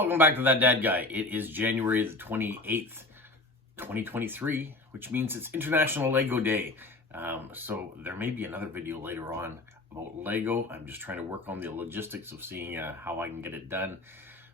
Welcome back to That Dad Guy. It is January the 28th, 2023, which means it's International Lego Day. So there may be another video later on about Lego. I'm just trying to work on the logistics of seeing how I can get it done.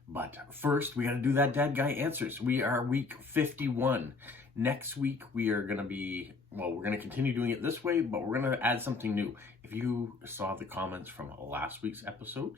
But first, we got to do That Dad Guy Answers. We are week 51. Next week, we are going to be, well, we're going to continue doing it this way, but we're going to add something new. If you saw the comments from last week's episode,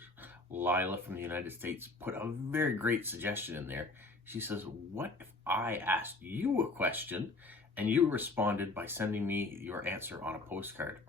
Lila from the United States put a very great suggestion in there. She says, what if I asked you a question and you responded by sending me your answer on a postcard?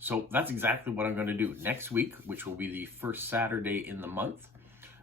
So that's exactly what I'm going to do next week, which will be the first Saturday in the month.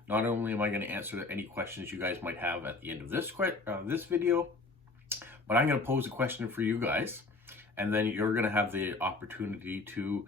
Not only am I going to answer any questions you guys might have at the end of this video, but I'm going to pose a question for you guys, and then you're going to have the opportunity to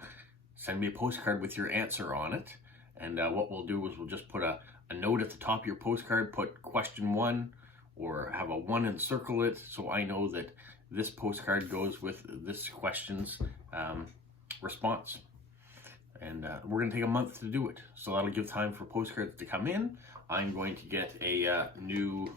send me a postcard with your answer on it. And what we'll do is we'll just put a note at the top of your postcard, put question 1, or have a 1 and circle it, so I know that this postcard goes with this question's response. And we're going to take a month to do it, so that'll give time for postcards to come in. I'm going to get a new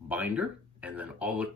binder, and then all the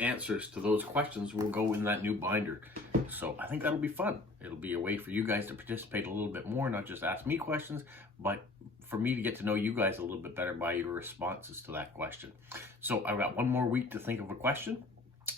answers to those questions will go in that new binder. So I think that'll be fun. It'll be a way for you guys to participate a little bit more, not just ask me questions, but for me to get to know you guys a little bit better by your responses to that question. So I've got one more week to think of a question,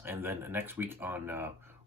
and then next week on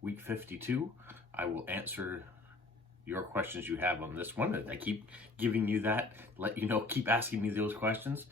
week 52, I will answer your questions you have on this one. I keep giving you that, let you know, keep asking me those questions,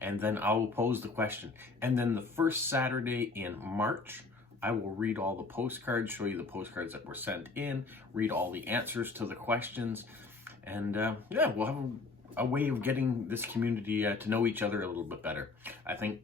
and then I will pose the question. And then the first Saturday in March, I will read all the postcards, show you the postcards that were sent in, read all the answers to the questions, and yeah, we'll have a way of getting this community to know each other a little bit better. I think,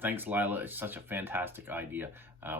thanks Lila, it's such a fantastic idea.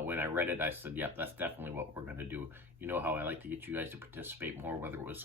When I read it, I said, yep, that's definitely what we're going to do. You know how I like to get you guys to participate more, whether it was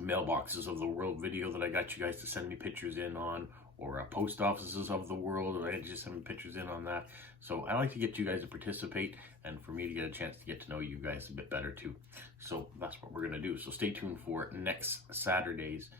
Mailboxes of the World video that I got you guys to send me pictures in on, or post offices of the world, and I just send me pictures in on that. So I like to get you guys to participate, and for me to get a chance to get to know you guys a bit better too. So that's what we're going to do. So stay tuned for next Saturday's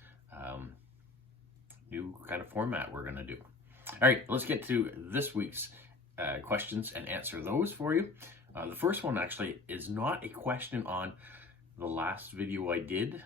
new kind of format we're going to do. All right, let's get to this week's questions and answer those for you. The first one actually is not a question on the last video I did.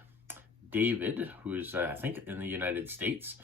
David, who is I think in the United States,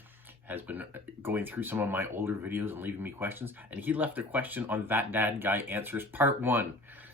has been going through some of my older videos and leaving me questions, and he left a question on That Dad Guy Answers Part 1.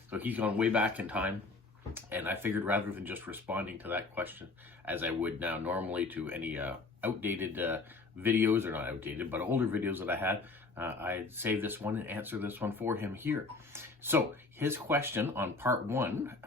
So he's gone way back in time, and I figured rather than just responding to that question as I would now normally to any outdated videos, or not outdated, but older videos that I had, I'd save this one and answer this one for him here. So his question on Part 1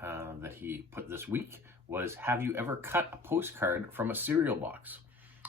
that he put this week was, have you ever cut a postcard from a cereal box?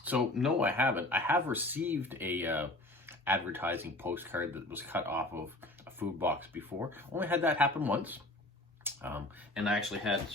So no, I haven't. I have received a advertising postcard that was cut off of a food box before. Only had that happen once. And I actually had,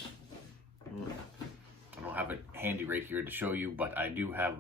I don't have it handy right here to show you, but I do have,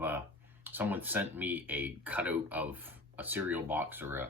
someone sent me a cutout of a cereal box, or a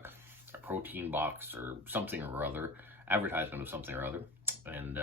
protein box, or something or other, advertisement of something or other, and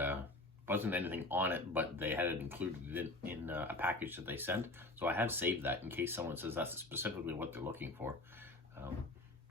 wasn't anything on it, but they had it included in a package that they sent. So I have saved that in case someone says that's specifically what they're looking for.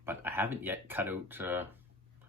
But I haven't yet cut out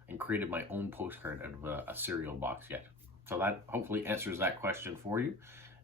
and created my own postcard out of a cereal box yet. So that hopefully answers that question for you.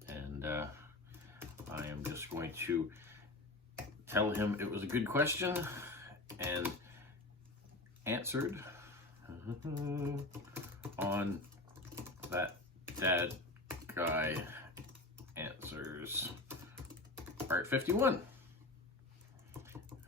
And I am just going to tell him it was a good question and answered on That Dad Guy Answers Part 51.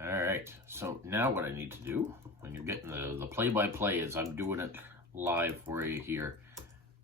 All right, so now what I need to do, when you're getting the play-by-play as I'm doing it live for you here,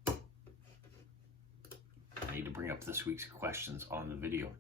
I need to bring up this week's questions on the video.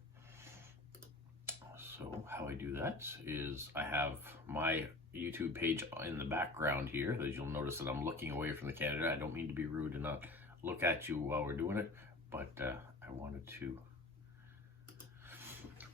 So how I do that is I have my YouTube page in the background here. As you'll notice that I'm looking away from the camera. I don't mean to be rude and not look at you while we're doing it, but I wanted to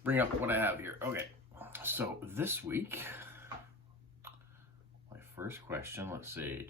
bring up what I have here. Okay, so this week, my first question, let's see.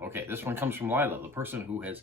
Okay, this one comes from Lila, the person who has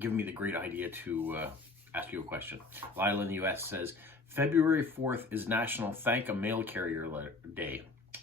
given me the great idea to ask you a question. Lila in the US says, February 4th is National Thank a Mail Carrier Day.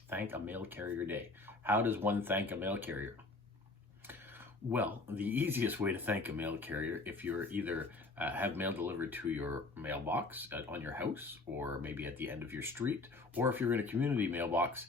Thank a Mail Carrier Day. How does one thank a mail carrier? Well, the easiest way to thank a mail carrier, if you're either have mail delivered to your mailbox on your house, or maybe at the end of your street, or if you're in a community mailbox,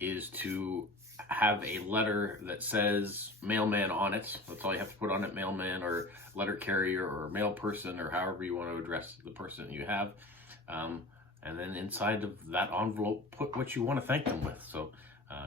is to have a letter that says mailman on it. That's all you have to put on it, mailman or letter carrier or mail person, or however you want to address the person you have. And then inside of that envelope, put what you want to thank them with. So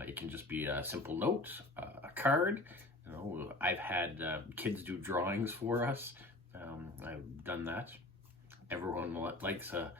it can just be a simple note, a card. You know, I've had kids do drawings for us. I've done that. Everyone likes a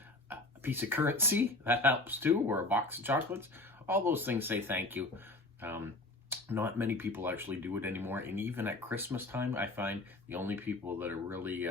piece of currency. That helps too, or a box of chocolates. All those things say thank you. Not many people actually do it anymore. And even at Christmas time, I find the only people that are really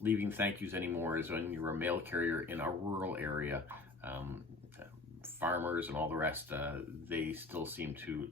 leaving thank yous anymore is when you're a mail carrier in a rural area. Farmers and all the rest, they still seem to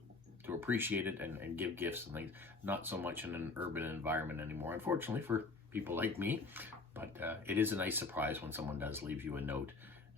appreciate it and give gifts and things. Not so much in an urban environment anymore, unfortunately, for people like me. But it is a nice surprise when someone does leave you a note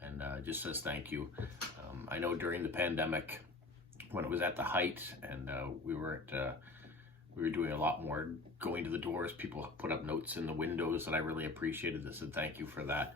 and just says thank you. I know during the pandemic, when it was at the height, and we were doing a lot more going to the doors. People put up notes in the windows that I really appreciated that said thank you for that.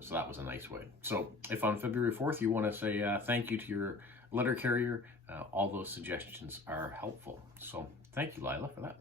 So that was a nice way. So if on February 4th you want to say thank you to your letter carrier, all those suggestions are helpful. So thank you, Lila, for that.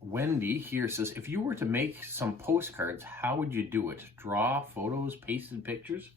Wendy here says, if you were to make some postcards, how would you do it? Draw, photos, pasted pictures?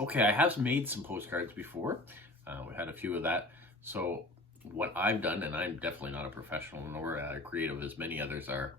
Okay, I have made some postcards before. We had a few of that. So what I've done, and I'm definitely not a professional nor creative as many others are,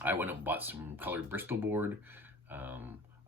I went and bought some colored Bristol board.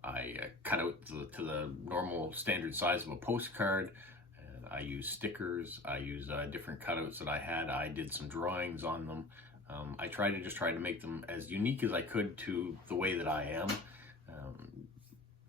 I cut out to the normal standard size of a postcard. And I use stickers. I use different cutouts that I had. I did some drawings on them. I try to make them as unique as I could to the way that I am.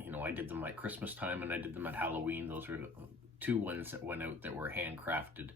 You know, I did them at Christmas time and I did them at Halloween. Those are the two ones that went out that were handcrafted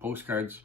postcards.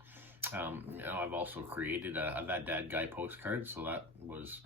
You know, I've also created a That Dad Guy postcard, so that was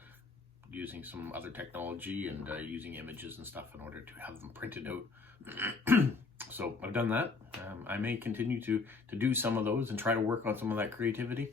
using some other technology and using images and stuff in order to have them printed out. So I've done that. I may continue to do some of those and try to work on some of that creativity.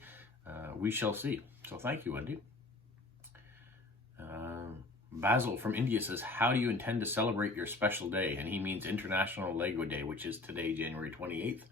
We shall see. So thank you, Wendy. Basil from India says, how do you intend to celebrate your special day? And he means International Lego Day, which is today, January 28th.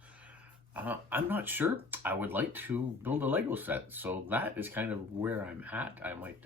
I'm not sure. I would like to build a Lego set. So that is kind of where I'm at. I might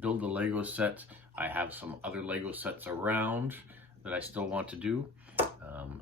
build a Lego set. I have some other Lego sets around that I still want to do.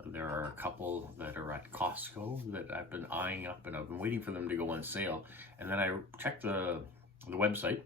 There are a couple that are at Costco that I've been eyeing up, and I've been waiting for them to go on sale. And then I checked the website,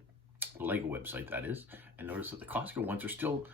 the Lego website that is, and noticed that the Costco ones are still,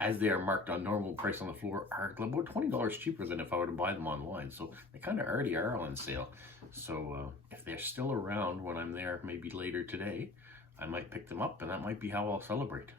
as they are marked on normal price on the floor, are about $20 cheaper than if I were to buy them online. So they kind of already are on sale. So if they're still around when I'm there, maybe later today, I might pick them up, and that might be how I'll celebrate.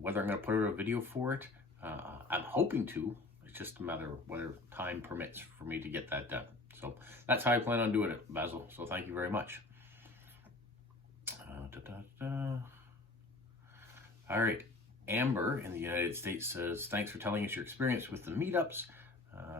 Whether I'm going to put out a video for it, I'm hoping to. It's just a matter of whether time permits for me to get that done. So that's how I plan on doing it, Basil. So thank you very much. All right. Amber in the United States says, thanks for telling us your experience with the meetups.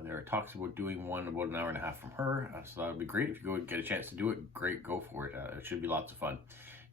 There are talks about doing one about an hour and a half from her. So that would be great. If you go get a chance to do it, great, go for it. It should be lots of fun.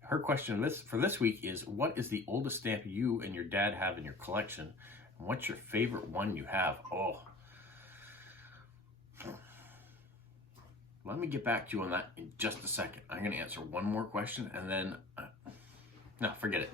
Her question for this week is, what is the oldest stamp you and your dad have in your collection? And what's your favorite one you have? Oh, let me get back to you on that in just a second. I'm going to answer one more question and then, no, forget it.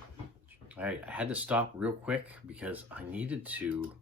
All right, I had to stop real quick because I needed to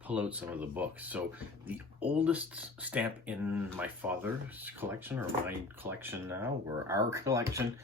pull out some of the books. So the oldest stamp in my father's collection, or my collection now, or our collection,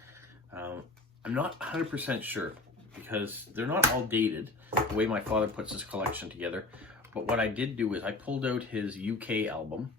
I'm not 100% sure because they're not all dated the way my father puts his collection together. But what I did do is I pulled out his UK album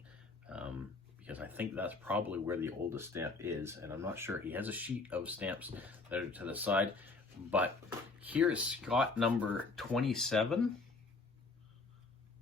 because I think that's probably where the oldest stamp is, and I'm not sure. He has a sheet of stamps that are to the side, but here is Scott number 27,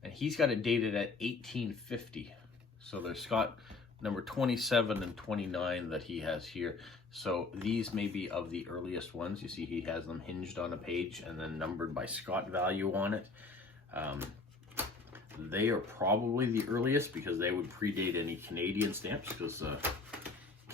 and he's got it dated at 1850. So there's Scott number 27 and 29 that he has here. So these may be of the earliest ones. You see he has them hinged on a page and then numbered by Scott value on it. They are probably the earliest because they would predate any Canadian stamps, because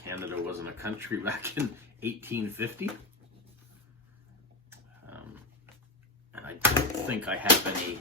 Canada wasn't a country back in 1850. And I don't think I have any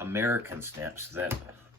American stamps that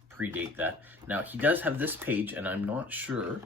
predate that. Now he does have this page, and I'm not sure.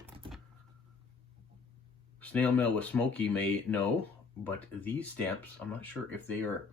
Snail Mail with Smokey may know, but these stamps, I'm not sure if they are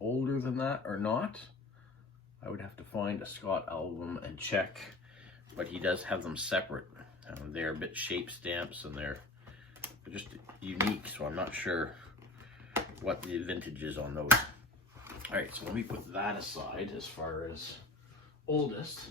older than that or not. I would have to find a Scott album and check, but he does have them separate. They're a bit shape stamps, and they're just unique, so I'm not sure what the vintage is on those. All right, so let me put that aside as far as oldest.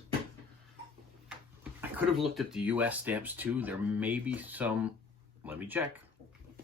I could have looked at the US stamps too. There may be some, let me check.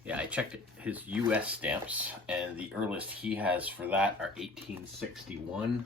Yeah, I checked his US stamps, and the earliest he has for that are 1861.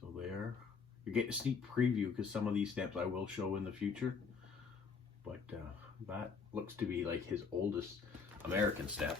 So there, you're getting a sneak preview because some of these stamps I will show in the future. But that looks to be like his oldest American stamp.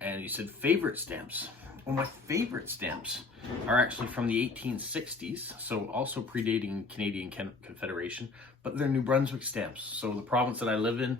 And you said favorite stamps. Well, my favorite stamps are actually from the 1860s, so also predating Canadian Confederation, but they're New Brunswick stamps. So the province that I live in,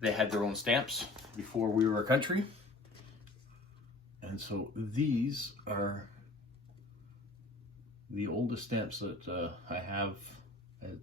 they had their own stamps before we were a country. And so these are the oldest stamps that I have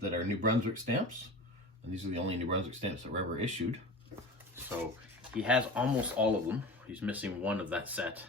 that are New Brunswick stamps. And these are the only New Brunswick stamps that were ever issued. So he has almost all of them. He's missing one of that set.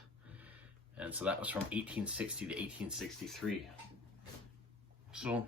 And so that was from 1860 to 1863. So,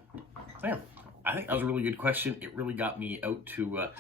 man, I think that was a really good question. It really got me out to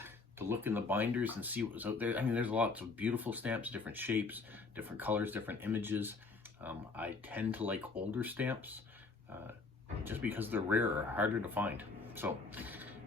look in the binders and see what was out there. I mean, there's lots of beautiful stamps, different shapes, different colors, different images. I tend to like older stamps just because they're rarer, harder to find. So,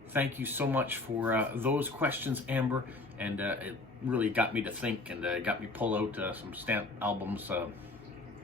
thank you so much for those questions, Amber. And it really got me to think, and got me pull out some stamp albums. So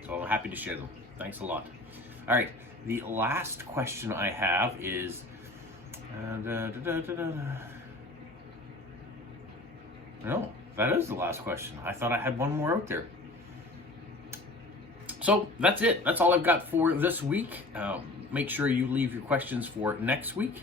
I'm happy to share them. Thanks a lot. All right, the last question I have is, no, that is the last question. I thought I had one more out there. So that's it. That's all I've got for this week. Make sure you leave your questions for next week,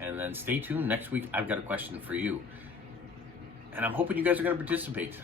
and then stay tuned. Next week, I've got a question for you. And I'm hoping you guys are going to participate.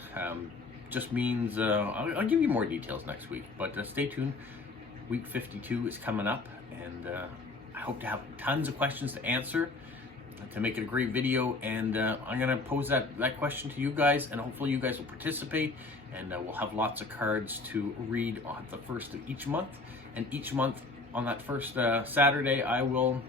Just means I'll give you more details next week, but stay tuned. Week 52 is coming up, and I hope to have tons of questions to answer to make it a great video. And I'm going to pose that question to you guys, and hopefully you guys will participate, and we'll have lots of cards to read on the first of each month. And each month on that first Saturday, I will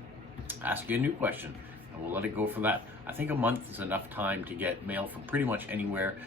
ask you a new question, and we'll let it go for that. I think a month is enough time to get mail from pretty much anywhere.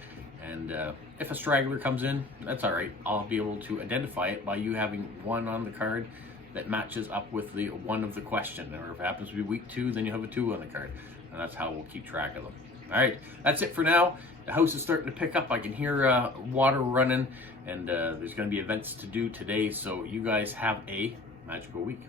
And if a straggler comes in, that's all right. I'll be able to identify it by you having one on the card that matches up with the one of the question. Or if it happens to be week 2, then you have a 2 on the card. And that's how we'll keep track of them. All right, that's it for now. The house is starting to pick up. I can hear water running, and there's going to be events to do today. So you guys have a magical week.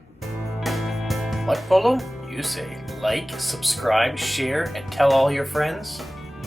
What, Polo? You say like, subscribe, share, and tell all your friends.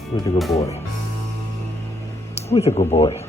Who's a good boy? Who's a good boy?